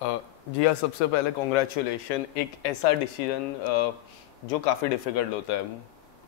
जी हाँ, सबसे पहले कॉन्ग्रेचुलेशन। एक ऐसा डिसीजन जो काफ़ी डिफ़िकल्ट होता है,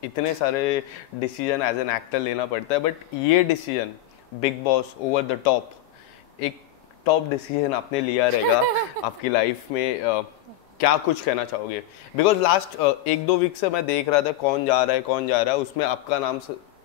इतने सारे डिसीजन एज एन एक्टर लेना पड़ता है, बट ये decision big boss over the top, एक टॉप डिसीजन आपने लिया रहेगा आपकी लाइफ में। क्या कुछ कहना चाहोगे? बिकॉज लास्ट 1-2 वीक से मैं देख रहा था कौन जा रहा है कौन जा रहा है, उसमें आपका नाम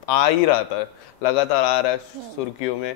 आ ही रहा था, लगातार आ रहा है सुर्खियों में।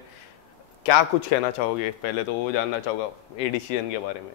क्या कुछ कहना चाहोगे? पहले तो वो जानना चाहूँगा ए डिसीजन के बारे में।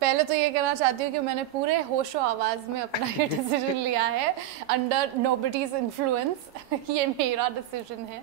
पहले तो ये कहना चाहती हूँ कि मैंने पूरे होशो आवाज़ में अपना ये डिसीजन लिया है, अंडर नोबडीज इन्फ्लुएंस। ये मेरा डिसीजन है।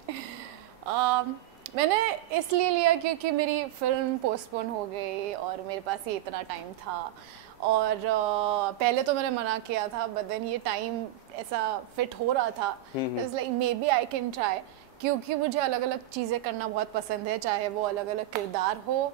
मैंने इसलिए लिया क्योंकि मेरी फिल्म पोस्टपोन हो गई और मेरे पास ये इतना टाइम था, और पहले तो मैंने मना किया था, बट देन ये टाइम ऐसा फिट हो रहा था, it's like maybe I can try, क्योंकि मुझे अलग अलग चीज़ें करना बहुत पसंद है, चाहे वो अलग अलग किरदार हो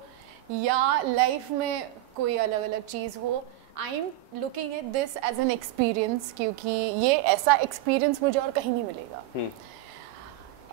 या लाइफ में कोई अलग अलग चीज़ हो। I am looking at this as an experience, क्योंकि ये ऐसा एक्सपीरियंस मुझे और कहीं नहीं मिलेगा।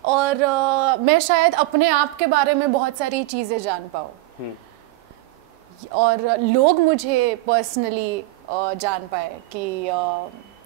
और मैं शायद अपने आप के बारे में बहुत सारी चीज़ें जान पाऊँ, और लोग मुझे पर्सनली जान पाए कि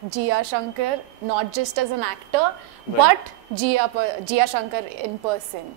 Jiya Shankar not just as an actor but Jiya Shankar in person.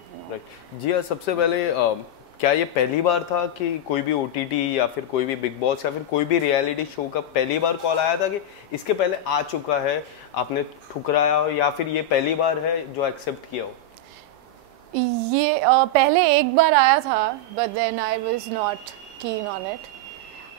Jiya, सबसे पहले क्या ये पहली बार था कि कोई भी ओटीटी या फिर कोई भी बिग बॉस या फिर कोई भी रियलिटी शो का पहली बार कॉल आया था, कि इसके पहले आ चुका है, आपने ठुकराया हो, या फिर ये पहली बार है जो एक्सेप्ट किया हो? ये पहले एक बार आया था, but then I was not keen on it.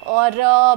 और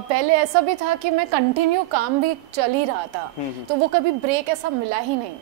पहले ऐसा भी था कि मैं कंटिन्यू काम भी चल ही रहा था, तो वो कभी ब्रेक ऐसा मिला ही नहीं,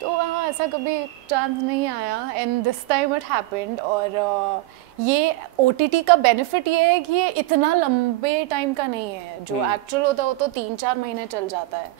तो हाँ ऐसा कभी चांस नहीं आया, and this time it happened. और ये OTT का बेनिफिट ये है कि ये इतना लंबे टाइम का नहीं है, जो एक्चुअल होता है वो तो 3-4 महीने चल जाता है,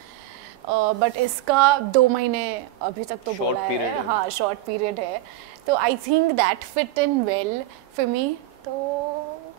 बट इसका 2 महीने अभी तक तो बोला है, हाँ शॉर्ट पीरियड है, तो I think that fit in well for me. तो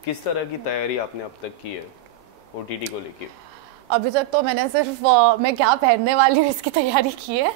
किस तरह की तैयारी आपने अब तक की है OTT को लेके? अभी तक तो मैंने सिर्फ मैं क्या पहनने वाली हूँ इसकी तैयारी की है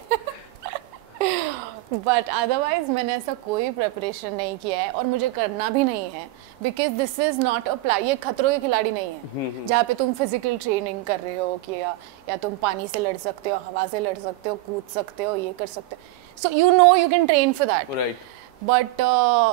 बट अदरवाइज मैंने ऐसा कोई प्रिपरेशन नहीं किया है, और मुझे करना भी नहीं है, because this is not a ये खतरों के खिलाड़ी नहीं है जहाँ पे तुम फिजिकल ट्रेनिंग कर रहे हो कि या तुम पानी से लड़ सकते हो, हवा से लड़ सकते हो, कूद सकते हो, ये कर सकते हो, so you know you can train for that, but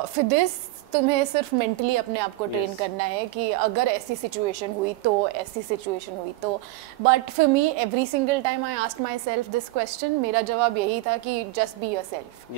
for this तुम्हें सिर्फ मेंटली अपने आप को ट्रेन करना है कि अगर ऐसी सिचुएशन हुई तो, ऐसी सिचुएशन हुई तो। But for me every single time I asked my self this question, मेरा जवाब यही था कि जस्ट बी योरसेल्फ।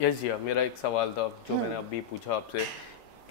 यस जिया, मेरा एक सवाल था जो मैंने अभी पूछा आपसे,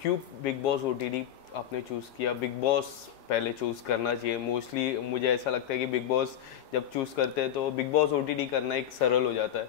क्यों बिग बॉस OTT आपने चूज़ किया? बिग बॉस पहले चूज़ करना चाहिए, मोस्टली मुझे ऐसा लगता है कि बिग बॉस जब चूज़ करते हैं तो बिग बॉस OTT करना एक सरल हो जाता है।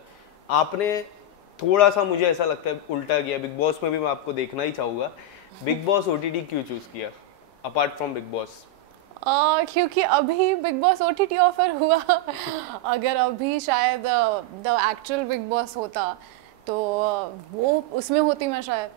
आपने थोड़ा सा, मुझे ऐसा लगता है, उल्टा किया। बिग बॉस में भी मैं आपको देखना ही चाहूँगा, बिग बॉस OTT क्यों चूज़ किया अपार्ट फ्रॉम बिग बॉस? क्योंकि अभी बिग बॉस OTT ऑफर हुआ अगर अभी शायद द एक्चुअल बिग बॉस होता तो वो उसमें होती मैं शायद,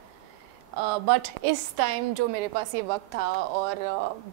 बट इस टाइम जो मेरे पास ये वक्त था और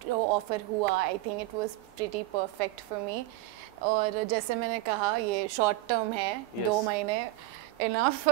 जो ऑफ़र हुआ, I think it was pretty perfect for me. और जैसे मैंने कहा ये शॉर्ट टर्म है, 2 महीने इनफ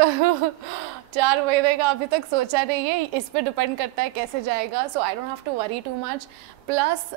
4 महीने का अभी तक सोचा नहीं है, इस पे डिपेंड करता है कैसे जाएगा, so I don't have to worry too much. Plus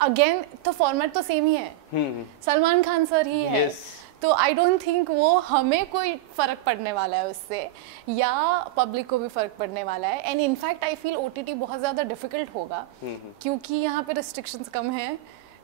again तो फॉर्मेट तो सेम ही है, सलमान खान सर ही है, तो आई डोंट थिंक वो हमें कोई फ़र्क पड़ने वाला है उससे, या पब्लिक को भी फ़र्क पड़ने वाला है। And in fact I feel OTT बहुत ज़्यादा डिफ़िकल्ट होगा क्योंकि यहाँ पे रिस्ट्रिक्शंस कम हैं,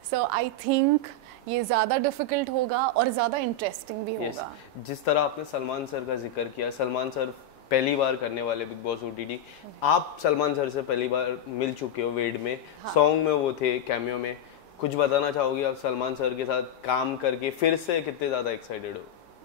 सो आई थिंक ये ज़्यादा डिफ़िकल्ट होगा और ज़्यादा इंटरेस्टिंग भी होगा। जिस तरह आपने सलमान सर का जिक्र किया, सलमान सर पहली बार करने वाले बिग बॉस OTT, आप सलमान सर से पहली बार मिल चुके हो वेड में, सॉन्ग में वो थे, कैमियो में, कुछ बताना चाहोगे आप सलमान सर के साथ काम करके फिर से कितने ज़्यादा एक्साइटेड हो?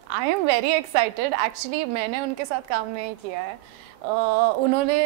I am very excited. Actually मैंने उनके साथ काम नहीं किया है, उन्होंने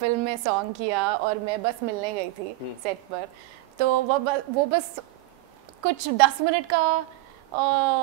फिल्म में सॉन्ग किया और मैं बस मिलने गई थी सेट पर, तो वो बस कुछ 10 मिनट का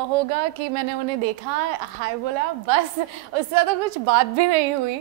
होगा कि मैंने उन्हें देखा, हाय बोला, बस उससे ज़्यादा कुछ बात भी नहीं हुई।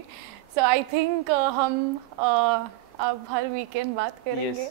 सो आई थिंक हम अब हर वीकेंड बात करेंगे।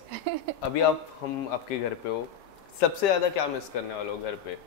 अभी हम आपके घर पे हो, सबसे ज़्यादा क्या मिस करने वाले हो घर पे?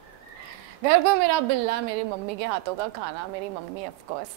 घर पे मेरा बिल्ला, मेरी मम्मी के हाथों का खाना, मेरी मम्मी ऑफ कोर्स।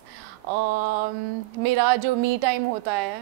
मेरा जो मी टाइम होता है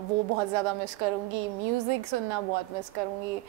वो बहुत ज़्यादा मिस करूँगी। म्यूज़िक सुनना बहुत मिस करूँगी।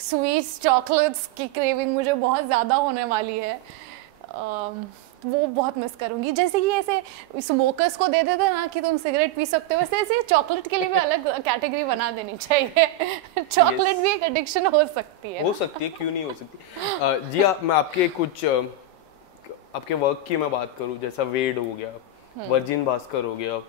स्वीट्स, चॉकलेट्स की क्रेविंग मुझे बहुत ज़्यादा होने वाली है। वो बहुत मिस करूँगी। जैसे कि ऐसे स्मोकर्स को दे देते ना कि तुम सिगरेट पी सकते हो, वैसे ऐसे चॉकलेट के लिए भी अलग कैटेगरी बना देनी चाहिए। चॉकलेट भी एक एडिक्शन हो सकती है। हो सकती है, क्यों नहीं हो सकती। जी मैं आपके कुछ आपके वर्क की मैं बात करूँ, जैसा वेड हो गया, वर्जिन भास्कर हो गया,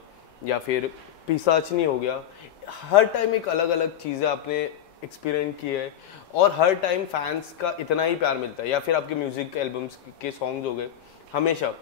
या फिर पिसाचनी हो गया, हर टाइम एक अलग अलग चीज़ें आपने एक्सपीरियंस की है और हर टाइम फैंस का इतना ही प्यार मिलता है। या फिर आपके म्यूजिक एल्बम्स के सॉन्ग्स हो गए, हमेशा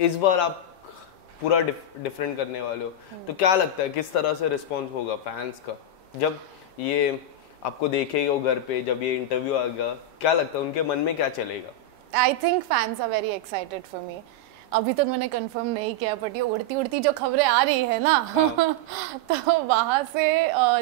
इस बार आप पूरा डिफरेंट करने वाले हो, तो क्या लगता है किस तरह से रिस्पॉन्स होगा फैंस का जब ये आपको देखेगा वो घर पे, जब ये इंटरव्यू आएगा, क्या लगता है उनके मन में क्या चलेगा? I think fans are very excited for me. अभी तक मैंने कंफर्म नहीं किया, बट ये उड़ती उड़ती जो खबरें आ रही है ना तो वहाँ से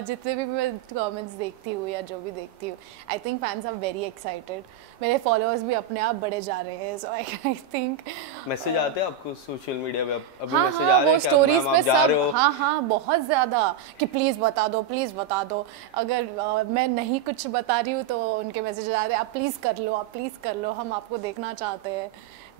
जितने भी मैं कमेंट्स देखती हूँ या जो भी देखती हूँ, I think fans are very excited. मेरे फॉलोअर्स भी अपने आप बढ़े जा रहे हैं, सो आई थिंक। मैसेज आते हैं आपको सोशल मीडिया पे? अभी हाँ, मैसेज आ रहे हैं स्टोरीज पे सब? हाँ हाँ, बहुत ज़्यादा कि प्लीज़ बता दो, प्लीज़ बता दो। अगर मैं नहीं कुछ बता रही हूँ तो उनके मैसेज आ रहे हैं, आप प्लीज़ कर लो, आप प्लीज़ कर लो, हम आपको देखना चाहते हैं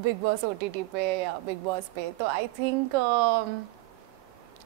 बिग बॉस OTT पे या बिग बॉस पे। तो आई थिंक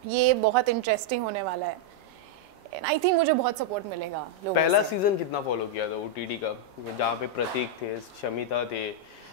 ये बहुत इंटरेस्टिंग होने वाला है। आई थिंक मुझे बहुत सपोर्ट मिलेगा लोगों से। पहला सीजन कितना फॉलो किया था OTT का, जहाँ पे प्रतीक थे, शमिता थे,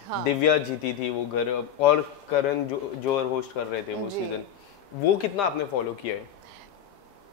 हाँ। दिव्या जीती थी वो घर, और करण जो होस्ट कर रहे थे वो सीजन, वो कितना आपने फॉलो किया है?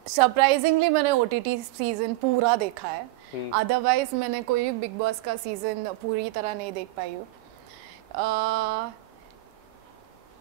सरप्राइजिंगली मैंने OTT सीजन पूरा देखा है, अदरवाइज मैंने कोई बिग बॉस का सीजन पूरी तरह नहीं देख पाई हूँ।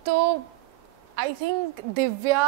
तो I think Divya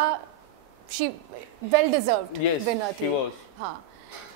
she well deserved winner थी। हाँ,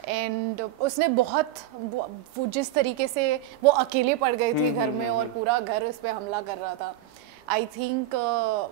एंड उसने बहुत वो जिस तरीके से वो अकेले पड़ गई थी घर में और पूरा घर उस पर हमला कर रहा था, आई थिंक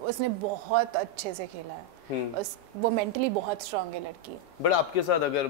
उसने बहुत अच्छे से खेला है। वो मेंटली बहुत स्ट्रांग है लड़की। बट आपके साथ अगर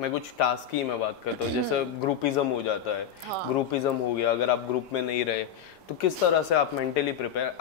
मैं कुछ टास्क की मैं बात करता हूँ, जैसे ग्रुपिज्म हो जाता है, हाँ। ग्रुपिज्म हो गया, अगर आप ग्रुप में नहीं रहे तो किस तरह से आप मेंटली प्रिपेयर,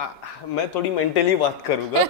मैं थोड़ी मेंटली बात करूंगा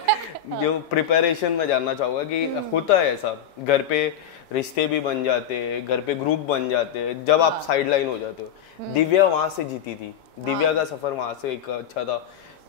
जो प्रिपरेशन में जानना चाहूंगा कि होता है ऐसा, घर पे रिश्ते भी बन जाते हैं, घर पे ग्रुप बन जाते हैं जब आप साइडलाइन हो जाते हो। दिव्या वहां से जीती थी, दिव्या का सफर वहां से एक अच्छा था।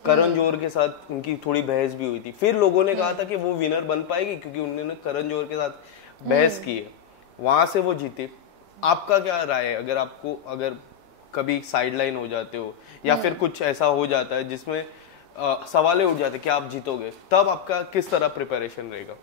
करण जौहर के साथ उनकी थोड़ी बहस भी हुई थी, फिर लोगों ने कहा था कि वो विनर बन पाएगी क्योंकि उन्होंने करण जौहर के साथ बहस की है, वहां से वो जीते। आपका क्या राय है, अगर आपको अगर कभी साइडलाइन हो जाते हो या फिर कुछ ऐसा हो जाता है जिसमें सवालें उठ जाते कि आप जीतोगे, तब आपका किस तरह प्रिपरेशन रहेगा?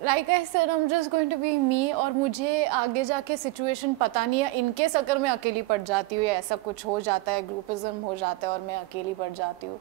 Like I said, I'm just going to be me, और मुझे आगे जाके सिचुएशन पता नहीं है, इनकेस अगर मैं अकेली पड़ जाती हूँ या ऐसा कुछ हो जाता है, ग्रुपिज्म हो जाता है और मैं अकेली पड़ जाती हूँ,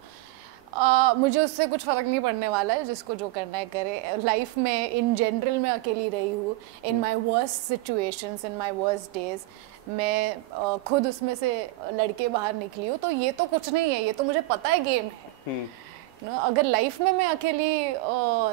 मुझे उससे कुछ फ़र्क नहीं पड़ने वाला है, जिसको जो करना है करे। लाइफ में इन जनरल मैं अकेली रही हूँ, in my worst situations, in my worst days, मैं खुद उसमें से लड़के बाहर निकली हूँ। तो ये तो कुछ नहीं है, ये तो मुझे पता है गेम है। अगर लाइफ में मैं अकेली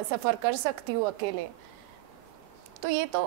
सफ़र कर सकती हूँ अकेले, तो ये तो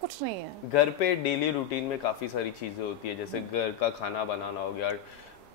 कुछ नहीं है। घर पे डेली रूटीन में काफ़ी सारी चीज़ें होती है, जैसे घर का खाना बनाना हो गया,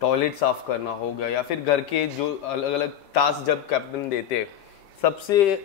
टॉयलेट साफ करना हो गया, या फिर घर के जो अलग अलग टास्क जब कैप्टन देते, सबसे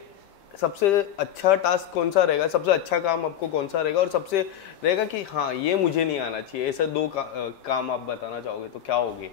अच्छा टास्क कौन सा रहेगा, सबसे अच्छा काम आपको कौन सा रहेगा, और सबसे रहेगा कि हाँ ये मुझे नहीं आना चाहिए, ऐसे दो काम आप बताना चाहोगे तो क्या होगे?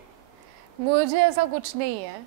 मुझे ऐसा कुछ नहीं है।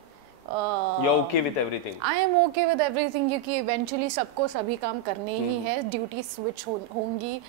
You're okay with everything? I am okay with everything, क्योंकि इवेंचुअली सबको सभी काम करने ही है, ड्यूटी स्विच होंगी,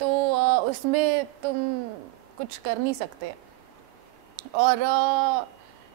तो उसमें तुम कुछ कर नहीं सकते। और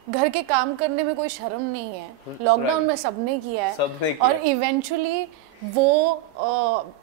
घर के काम करने में कोई शर्म नहीं है, लॉकडाउन में सबने किया है, और इवेंचुअली वो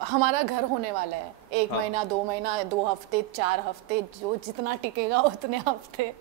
हमारा घर होने वाला है। 1 महीना, 2 महीना, 2 हफ्ते, 4 हफ्ते, जो जितना टिकेगा उतने हफ्ते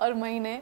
और महीने,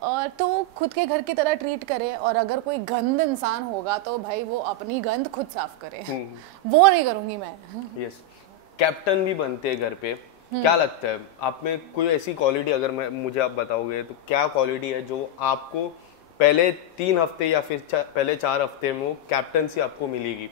और तो खुद के घर की तरह ट्रीट करे। और अगर कोई गंद इंसान होगा तो भाई वो अपनी गंद खुद साफ करे, वो नहीं करूंगी मैं। यस, कैप्टन भी बनते हैं घर पे, क्या लगता है आप में कोई ऐसी क्वालिटी, अगर मुझे आप बताओगे तो क्या क्वालिटी है जो आपको पहले 3 हफ्ते या फिर पहले 4 हफ्ते में कैप्टनसी आपको मिलेगी?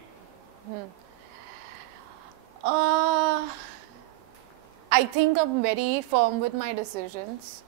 I think I am very firm with my decisions,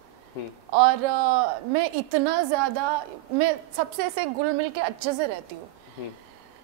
और मैं इतना ज़्यादा, मैं सबसे ऐसे घुल मिल के अच्छे से रहती हूँ,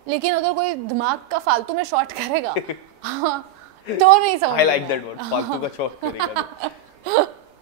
लेकिन अगर कोई दिमाग का फालतू में शॉर्ट करेगा तो नहीं समझ, आई लाइक दैट वर्ड, फालतू का शॉर्ट करेगा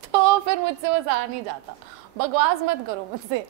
तो फिर मुझसे वो सहा नहीं जाता। बकवास मत करो मुझसे,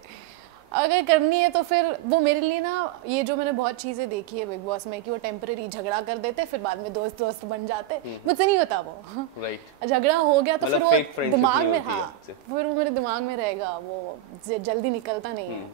अगर करनी है तो फिर वो मेरे लिए ना, ये जो मैंने बहुत चीज़ें देखी है बिग बॉस में कि वो टेम्परेरी झगड़ा कर देते फिर बाद में दोस्त दोस्त बन जाते, मुझसे नहीं होता वो। राइट, झगड़ा हो गया तो फिर वो दिमाग में, हाँ फिर वो मेरे दिमाग में रहेगा, वो जल्दी निकलता नहीं है।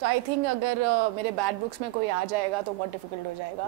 तो आई थिंक अगर मेरे बैड बुक्स में कोई आ जाएगा तो बहुत डिफिकल्ट हो जाएगा,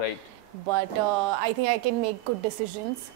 but I think I can make good decisions.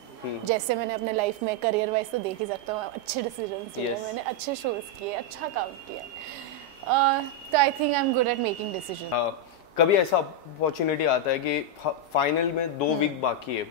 जैसे मैंने अपने लाइफ में करियर वाइज तो देख ही सकता हूँ, अच्छे डिसीजंस लिए, मैंने अच्छे शोज किए, अच्छा काम किया, तो I think I am good at making decision. कभी ऐसा अपॉर्चुनिटी आता है कि फाइनल में 2 वीक बाकी है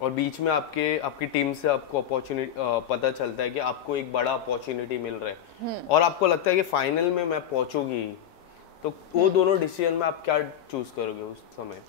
और बीच में आपकी टीम से आपको अपॉर्चुनिटी पता चलता है कि आपको एक बड़ा अपॉर्चुनिटी मिल रहा है और आपको लगता है कि फाइनल में मैं पहुंचूंगी, तो वो दोनों डिसीजन में आप क्या चूज करोगे उस समय?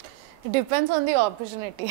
डिपेंड्स ऑन द अपॉर्चुनिटी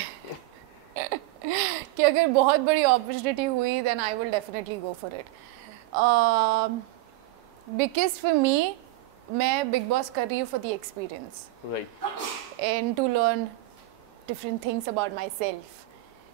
कि अगर बहुत बड़ी अपॉर्चुनिटी हुई then I will definitely go for it, because for me, मैं बिग बॉस कर रही हूँ for the experience, right, and to learn different things about myself,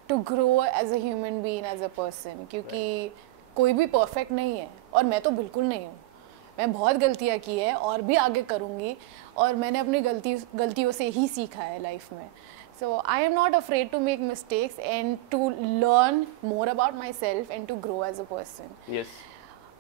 to grow as a human being, as a person, क्योंकि कोई भी perfect नहीं है और मैं तो बिल्कुल नहीं हूँ, मैं बहुत गलतियाँ की है और भी आगे करूँगी, और मैंने अपनी गलतियों से ही सीखा है लाइफ में। So I am not afraid to make mistakes and to learn more about myself and to grow as a person. Yes,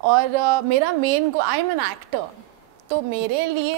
और मेरा मेन को, आई एम एन एक्टर, तो मेरे लिए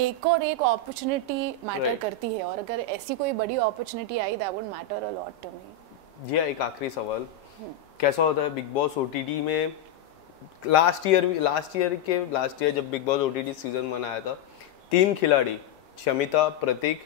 एक और एक अपॉर्चुनिटी मैटर करती है, और अगर ऐसी कोई बड़ी अपॉर्चुनिटी आई that would matter a lot to me. जी, एक आखिरी सवाल, कैसा होता है बिग बॉस ओटीटी में? लास्ट ईयर जब बिग बॉस ओटीटी सीजन 1 आया था, 3 खिलाड़ी, शमिता, प्रतीक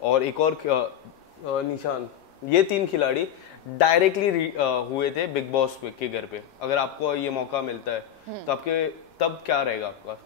और एक और निशान, ये 3 खिलाड़ी डायरेक्टली हुए थे बिग बॉस के घर पे। अगर आपको ये मौका मिलता है तो आपके तब क्या रहेगा आपका?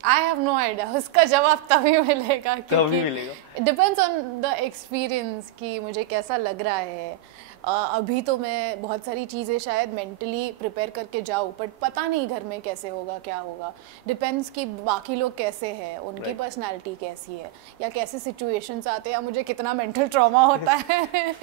आई हैव नो आइडिया, उसका जवाब तभी मिलेगा, तभी मिलेगा, डिपेंड्स ऑन द एक्सपीरियंस कि मुझे कैसा लग रहा है। अभी तो मैं बहुत सारी चीज़ें शायद मेंटली प्रिपेयर करके जाऊँ, बट पता नहीं घर में कैसे होगा, क्या होगा, डिपेंड्स कि बाकी लोग कैसे हैं, उनकी पर्सनालिटी कैसी है, या कैसे सिचुएशंस आते हैं, या मुझे कितना मेंटल ट्रॉमा होता है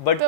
but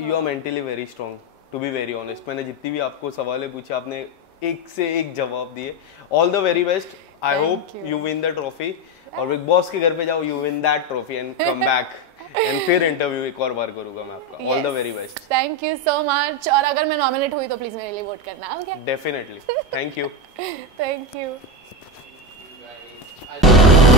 you are mentally very strong, to be very honest. मैंने जितनी भी आपको सवालें पूछे, आपने एक से एक जवाब दिए। All the very best, I hope you win the trophy, और बिग बॉस के घर पे जाओ, you win that trophy and come back and फिर इंटरव्यू एक और बार करूंगा मैं आपका। All the very best, thank you so much, और अगर मैं नॉमिनेट हुई तो प्लीज मेरे लिए वोट करना, okay? Definitely, thank you. Thank you.